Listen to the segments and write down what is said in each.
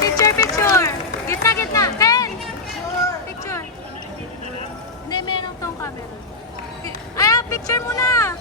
Picture, picture. Gitna, gitna. Ken! Picture. Hindi, meron tong camera. Ay, picture muna.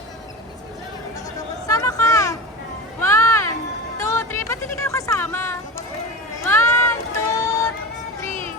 Sama ka. 1, 2, 3. Ba't hindi kayo kasama? 1, 2, 3.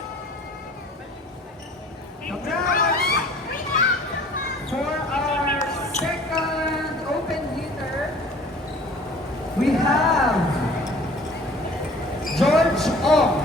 For our second open hitter, we have George Ong.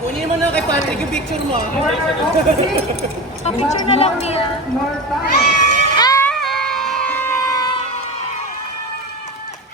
Kunin mo na kay Patrick yung picture mo. For our opposite, Pa-picture na lang niya. Norton.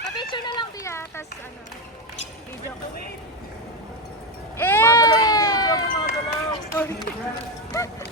Pa-picture na lang niya. Tapos ano. Video ko. Sorry.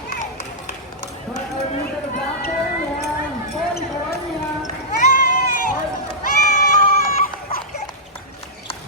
For our middle blocker, we have Paul Baronia.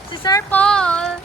Si Sir Paul.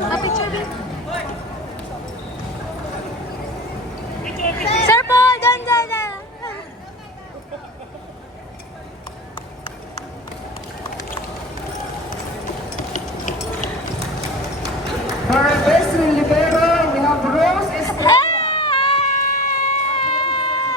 Pa-picture din. Sir Paul, doon, doon, doon. For our best libero, we have Rose Estrella.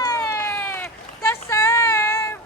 Hey! The serve!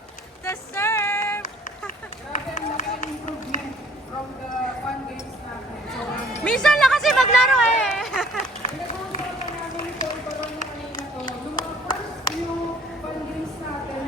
The serve! Grabe ang laking improvement from the fun games natin. So, Minsan lang kasi maglaro eh. pinag-uusapan namin ito, parang kanina to. Yung mga first few fun games natin,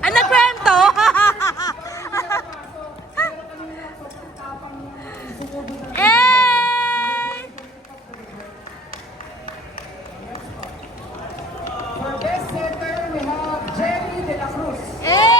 Ang nagkwento. Eh! For best setter, we have Jenny De La Cruz. Eh!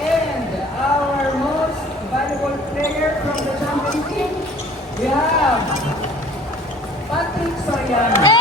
And our most valuable player from the champion team, we have Patrick Soriano. Eh!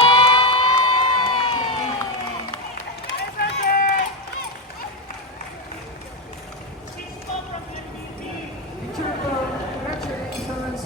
Picture po, congratulations.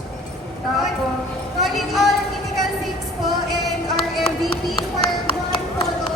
Tapos, Calling all Critical 6 po and our MVP for one photo.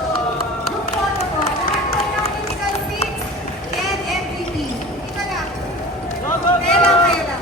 Group photo po. Lahat po ng Critical 6 and MVP. Ito lang. Kaya lang, kaya lang.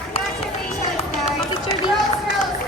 Congratulations, guys. Picture din. Rose, Rose.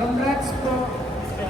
congrats po.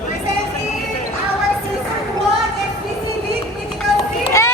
Presenting our Season 1 FPC League Critical 6. Eh!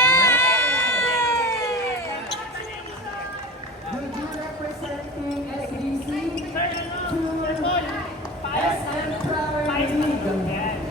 Will you representing SBC to SM Flower League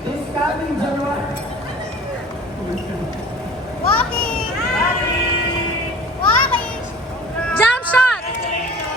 this coming January? Walking!